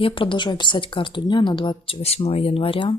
Я продолжаю писать карту дня на 28 января.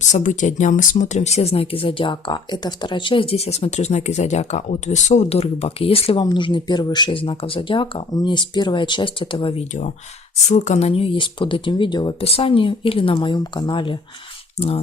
События дня. Мы смотрим все знаки зодиака. Это вторая часть. Здесь я смотрю знаки зодиака от весов до рыбок. И если вам нужны первые 6 знаков зодиака, у меня есть первая часть этого видео. Ссылка на нее есть под этим видео в описании или на моем канале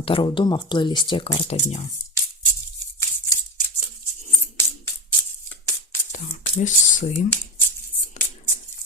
Таро дома в плейлисте «Карта дня». Так, весы.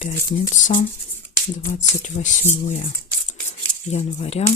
Пятница, 28 января.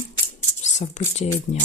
События дня.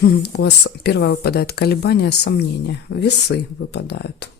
У вас первое выпадает колебания, сомнения. Весы выпадают.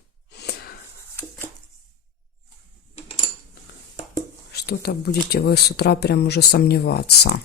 Что-то будете вы с утра прям уже сомневаться.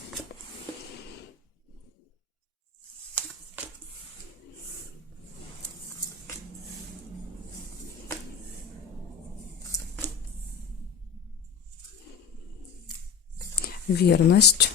Верность.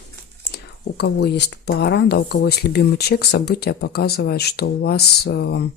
У кого есть пара, да, у кого есть любимый человек, события показывают, что у вас в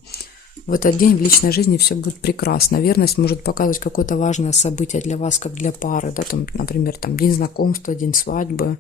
этот день в личной жизни все будет прекрасно. Верность может показывать какое-то важное событие для вас, как для пары, да, там, например, там, день знакомства, день свадьбы,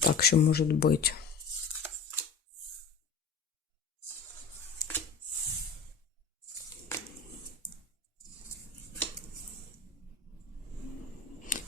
так еще может быть.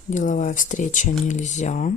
Деловая встреча нельзя.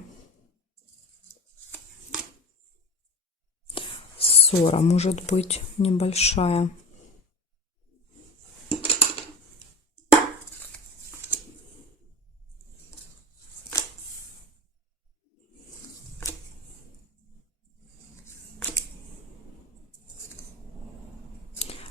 Ссора может быть небольшая.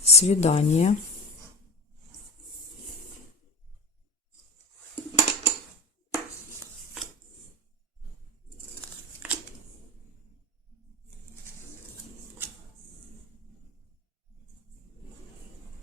Свидание.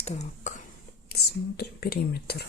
Так, смотрим периметр.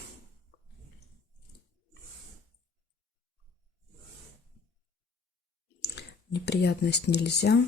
Неприятность нельзя.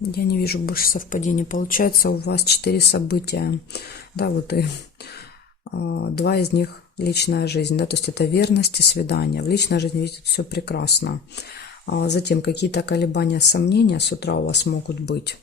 Я не вижу больше совпадений. Получается, у вас 4 события. Да, вот и 2 из них личная жизнь. Да, то есть это верность и свидание. В личной жизни, видите, все прекрасно. Затем какие-то колебания, сомнения с утра у вас могут быть.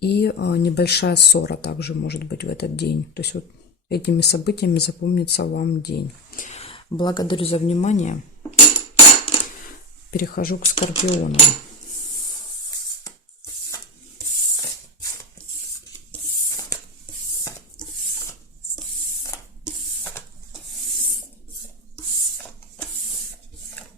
И небольшая ссора также может быть в этот день. То есть вот этими событиями запомнится вам день. Благодарю за внимание. Перехожу к Скорпиону.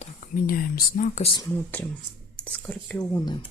Так, меняем знак и смотрим. Скорпионы.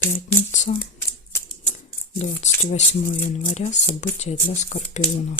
Пятница, 28 января. События для скорпионов.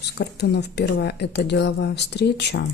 Скорпионов первое — это деловая встреча.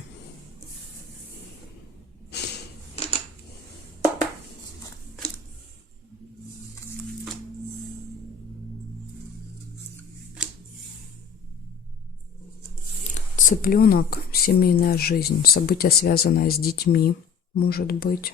Цыпленок, семейная жизнь, события, связанные с детьми, может быть.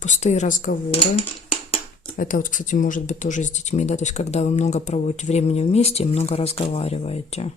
Пустые разговоры. Это вот, кстати, может быть тоже с детьми, да, то есть когда вы много проводите времени вместе и много разговариваете.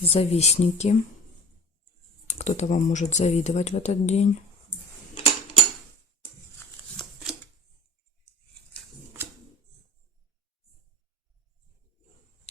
Завистники. Кто-то вам может завидовать в этот день.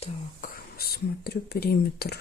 Так, смотрю периметр.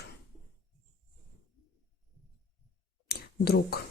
Друг.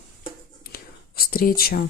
Встреча,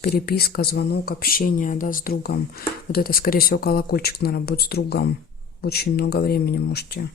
переписка, звонок, общение, да, с другом. Вот это, скорее всего, колокольчик, наверное, будет с другом. Очень много времени можете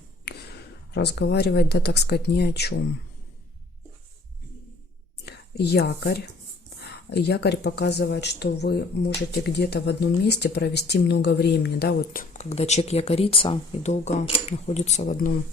разговаривать, да, так сказать, ни о чем. Якорь. Якорь показывает, что вы можете где-то в одном месте провести много времени, да, вот когда человек якорится и долго находится в одном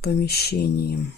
помещении.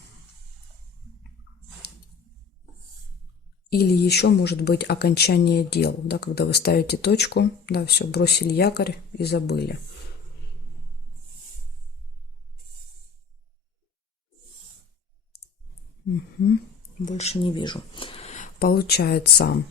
Или еще может быть окончание дел, да, когда вы ставите точку, да, все, бросили якорь и забыли. Угу. Больше не вижу. Получается,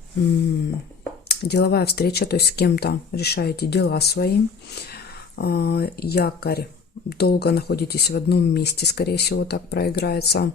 деловая встреча, то есть с кем-то решаете дела свои. Якорь, долго находитесь в одном месте, скорее всего, так проиграется.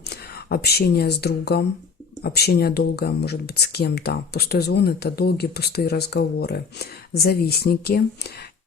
Общение с другом, общение долгое может быть с кем-то. Пустой звон – это долгие пустые разговоры. Завистники.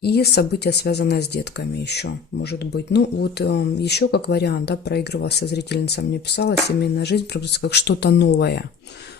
И события, связанные с детками еще, может быть. Ну, вот еще как вариант, да, проигрывался зрительница, мне писала, семейная жизнь проигрывается как что-то новое.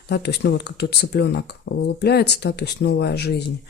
Да, то есть, ну, вот как тут цыпленок вылупляется, да, то есть новая жизнь.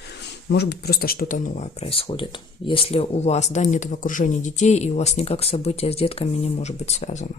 Может быть, просто что-то новое происходит. Если у вас, да, нет в окружении детей, и у вас никак события с детками не может быть связано.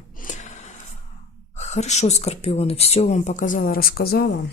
Хорошо, скорпионы, все вам показала, рассказала.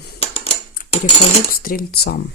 Перехожу к стрельцам.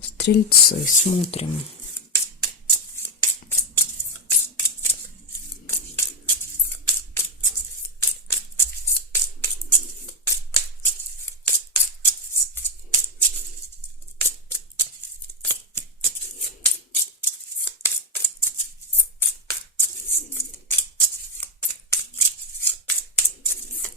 Стрельцы, смотрим.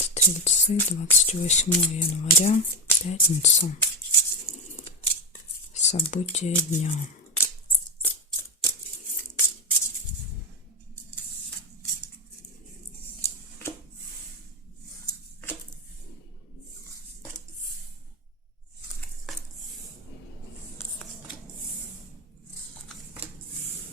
Стрельцы, 28 января, пятница. События дня.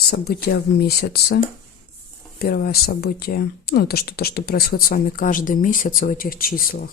События в месяце. Первое событие. Ну, это что-то, что происходит с вами каждый месяц в этих числах.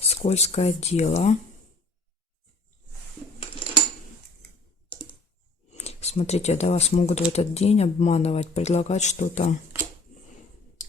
Скользкое дело. Смотрите, да, вас могут в этот день обманывать, предлагать что-то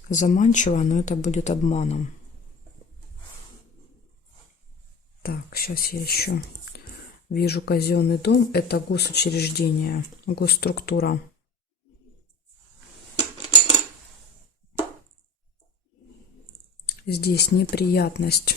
заманчивое, но это будет обманом. Так, сейчас я еще вижу казенный дом. Это госучреждение, госструктура. Здесь неприятность.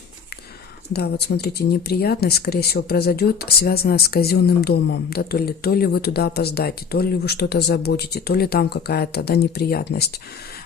Да, вот смотрите, неприятность, скорее всего, произойдет, связанная с казенным домом, да, то ли вы туда опоздаете, то ли вы что-то забудете, то ли там какая-то, да, неприятность,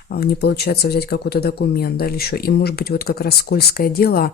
не получается взять какой-то документ, да, или еще, и может быть вот как раз скользкое дело,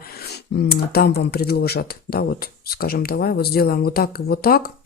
там вам предложат, да, вот, скажем, давай вот сделаем вот так,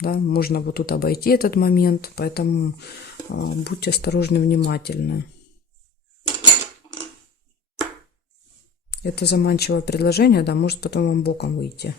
да, можно вот тут обойти этот момент, поэтому будьте осторожны, внимательны. Это заманчивое предложение, да, может потом вам боком выйти.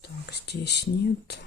Так, здесь нет.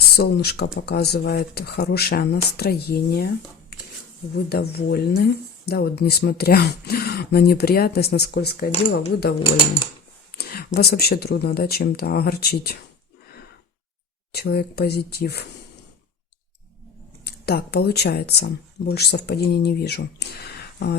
Солнышко показывает хорошее настроение. Вы довольны. Да, вот несмотря на неприятность, на скользкое дело, вы довольны. Вас вообще трудно, да, чем-то огорчить. Человек позитив. Так, получается, больше совпадений не вижу.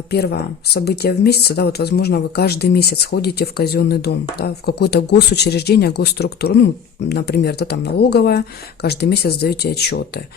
Первое событие в месяце, да, вот, возможно, вы каждый месяц ходите в казенный дом, да, в какое-то госучреждение, госструктуру, ну, например, да, там налоговая, каждый месяц сдаете отчеты.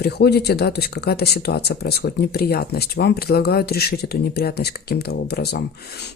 Приходите, да, то есть какая-то ситуация происходит, неприятность, вам предлагают решить эту неприятность каким-то образом,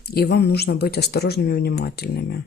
и вам нужно быть осторожными и внимательными.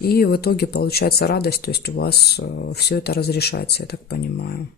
И в итоге получается радость, то есть у вас все это разрешается, я так понимаю.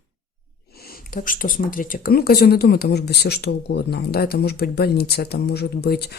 Так что смотрите, ну, казенный дом это может быть все что угодно, да, это может быть больница, это может быть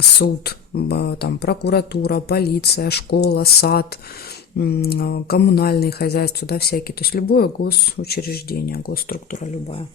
суд, там, прокуратура, полиция, школа, сад, коммунальные хозяйства, да, всякие, то есть любое госучреждение, госструктура любая.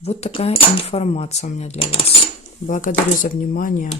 Вот такая информация у меня для вас. Благодарю за внимание.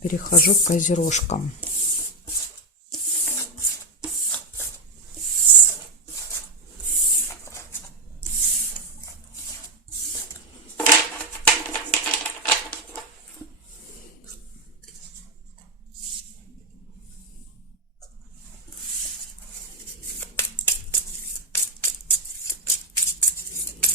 Перехожу к козерожкам.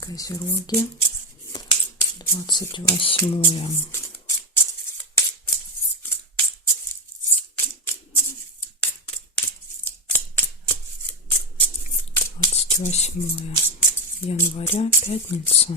Козероги, 28-е. Января, пятница.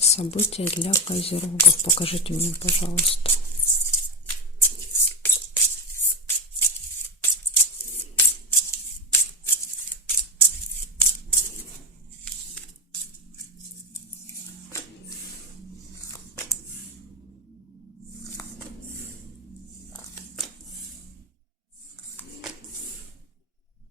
События для козерогов. Покажите мне, пожалуйста.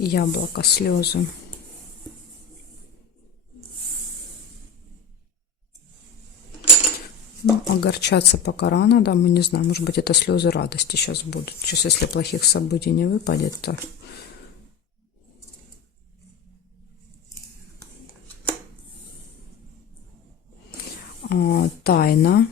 Яблоко, слезы. Ну, огорчаться пока рано, да, мы не знаем, может быть, это слезы радости сейчас будут. Сейчас, если плохих событий не выпадет, то... Тайна.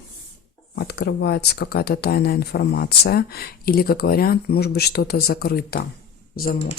Открывается какая-то тайная информация. Или, как вариант, может быть, что-то закрыто. Замок.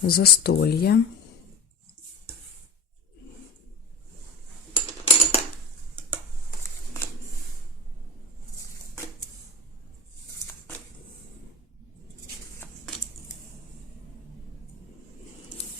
Застолье.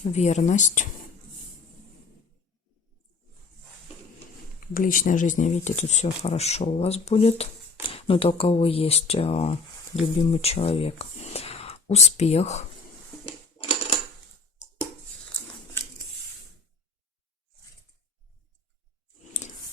Верность. В личной жизни, видите, тут все хорошо у вас будет. Но то, у кого есть любимый человек. Успех.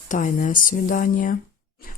Тайное свидание.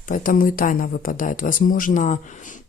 Поэтому и тайна выпадает. Возможно,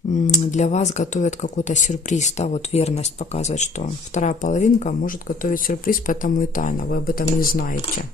для вас готовят какой-то сюрприз. Да, вот верность показывает, что вторая половинка может готовить сюрприз, поэтому и тайна. Вы об этом не знаете.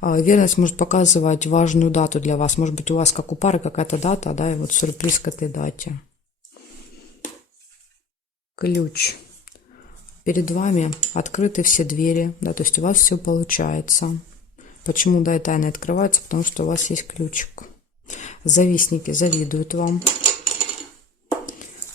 Верность может показывать важную дату для вас. Может быть, у вас, как у пары, какая-то дата, да, и вот сюрприз к этой дате. Ключ. Перед вами открыты все двери, да, то есть у вас все получается. Почему, да, и тайны открываются? Потому что у вас есть ключик. Завистники завидуют вам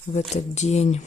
в этот день.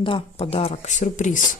Да, подарок, сюрприз.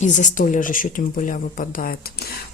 И застолье же еще тем более выпадает.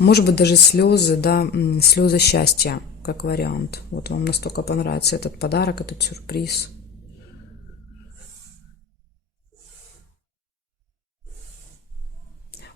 Может быть, даже слезы, да, слезы счастья, как вариант. Вот вам настолько понравится этот подарок, этот сюрприз.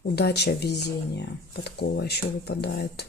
Удача, везение. Подкова еще выпадает.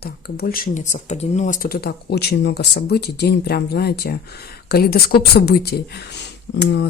Так, и больше нет совпадений. Ну, у вас тут и так очень много событий. День прям, знаете, калейдоскоп событий.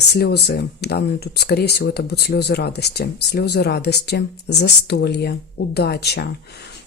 Слезы, да, ну и тут, скорее всего, это будут слезы радости. Слезы радости, застолье, удача,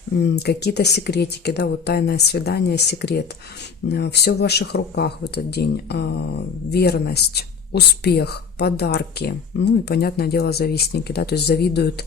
какие-то секретики, да, вот тайное свидание, секрет. Все в ваших руках в этот день. Верность, успех, подарки, ну и, понятное дело, завистники, да, то есть завидуют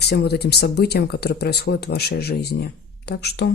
всем вот этим событиям, которые происходят в вашей жизни. Так что,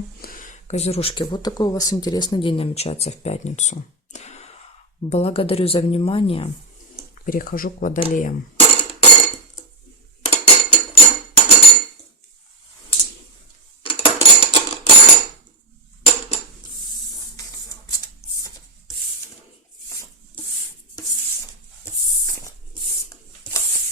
козерожки, вот такой у вас интересный день намечается в пятницу. Благодарю за внимание. Перехожу к водолеям.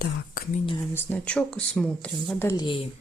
Так, меняем значок и смотрим. Водолеи.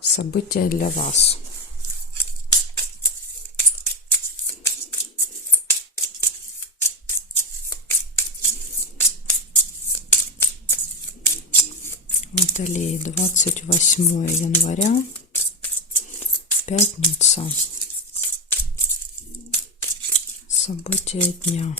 События для вас. Водолеи, 28 января, пятница. События дня.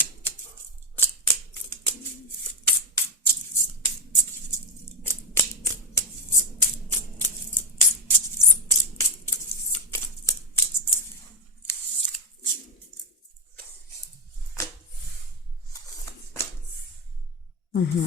Угу.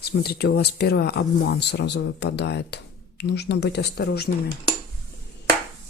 Смотрите, у вас первый обман сразу выпадает. Нужно быть осторожными.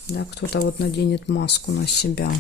Да, кто-то вот наденет маску на себя.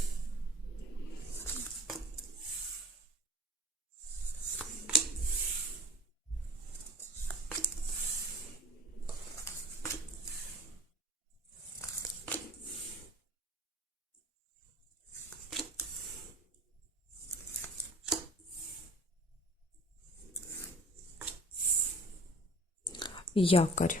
Якорь.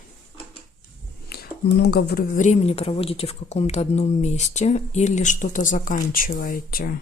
Много времени проводите в каком-то одном месте или что-то заканчиваете.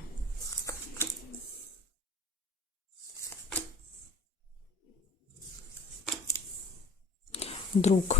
Друг.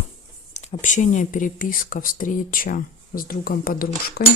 Общение, переписка, встреча с другом, подружкой.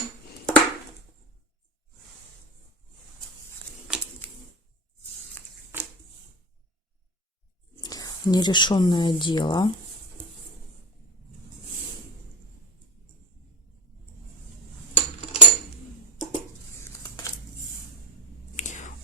Нерешенное дело.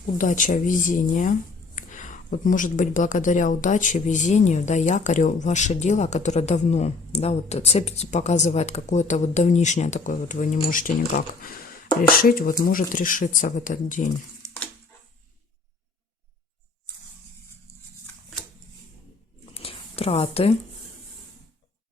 Удача, везение. Вот, может быть, благодаря удаче, везению, да, якорю, ваше дело, которое давно, да, вот цепь показывает какое-то вот давнишнее такое, вот вы не можете никак решить, вот может решиться в этот день. Траты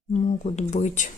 могут быть.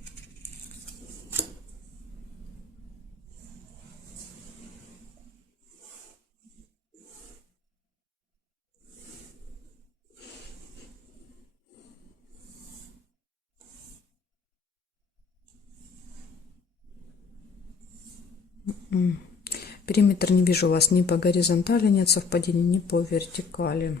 Периметр не вижу у вас ни по горизонтали, нет совпадений, ни по вертикали.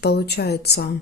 Получается,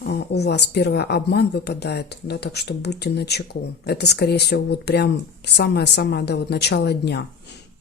у вас первый обман выпадает, да, так что будьте начеку. Это, скорее всего, вот прям самое-самое, да, вот начало дня,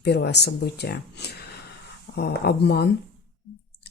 первое событие. Обман,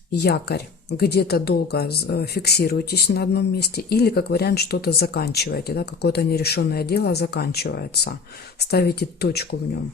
якорь. Где-то долго фиксируетесь на одном месте или, как вариант, что-то заканчиваете, да, какое-то нерешенное дело заканчивается, ставите точку в нем.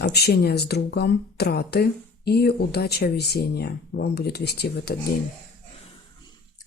Общение с другом, траты и удача, везение вам будет вести в этот день.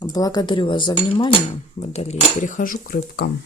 Благодарю вас за внимание, Водолей. Перехожу к рыбкам.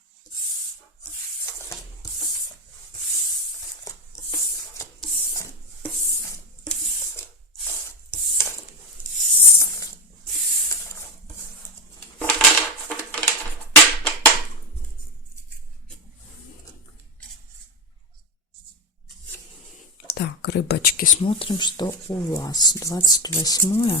Так, рыбочки, смотрим, что у вас. 28-е.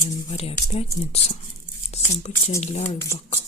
Января, пятница. События для рыбок.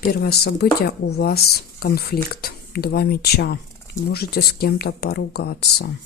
Первое событие у вас конфликт. 2 меча. Можете с кем-то поругаться.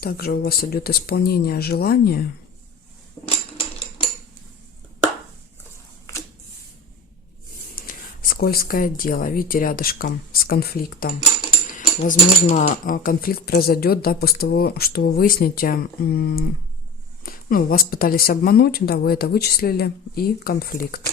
Также у вас идет исполнение желания. Скользкое дело. Видите, рядышком с конфликтом. Возможно, конфликт произойдет, да, после того, что вы выясните, ну, вас пытались обмануть, да, вы это вычислили, и конфликт.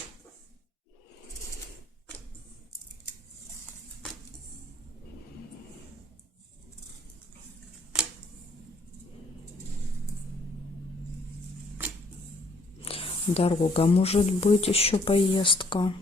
Дорога, может быть, еще поездка.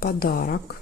Подарок.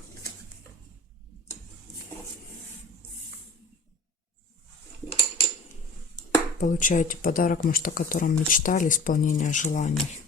Получаете подарок, может, о котором мечтали, исполнение желаний.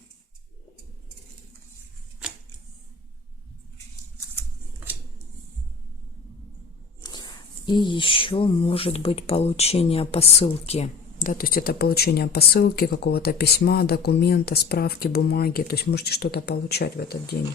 И еще может быть получение посылки. Да, то есть это получение посылки, какого-то письма, документа, справки, бумаги. То есть можете что-то получать в этот день.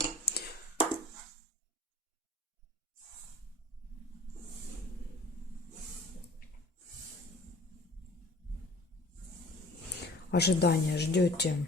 Ожидание, ждете.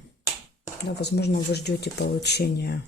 Да, возможно, вы ждете получения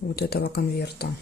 вот этого конверта.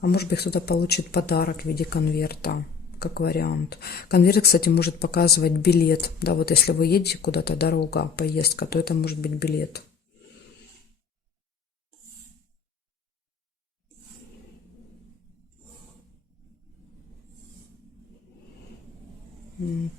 А может быть, кто-то получит подарок в виде конверта, как вариант. Конверт, кстати, может показывать билет. Да, вот если вы едете куда-то, дорога, поездка, то это может быть билет.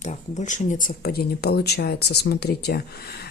Так, больше нет совпадений. Получается, смотрите,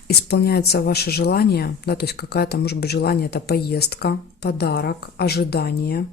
исполняется ваше желание, да, то есть какая-то, может быть, желание, это поездка, подарок, ожидание.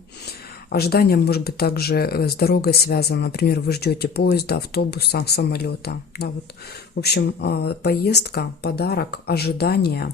Ожидание может быть также с дорогой связано. Например, вы ждете поезда, автобуса, самолета. Да, вот. В общем, поездка, подарок, ожидание,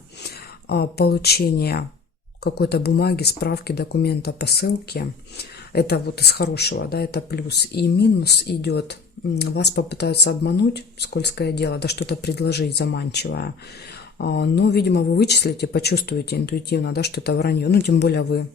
получение какой-то бумаги, справки, документа, посылки. Это вот из хорошего, да, это плюс. И минус идет. Вас попытаются обмануть, скользкое дело, да, что-то предложить заманчивое. Но, видимо, вы вычислите, почувствуете интуитивно, да, что это вранье. Ну, тем более вы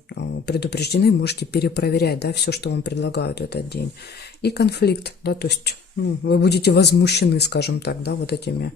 предупреждены, можете перепроверять, да, все, что вам предлагают в этот день. И конфликт, да, то есть вы будете возмущены, скажем так, да, вот этими,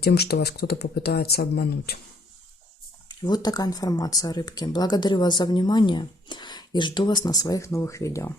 тем, что вас кто-то попытается обмануть. Вот такая информация, рыбки. Благодарю вас за внимание и жду вас на своих новых видео.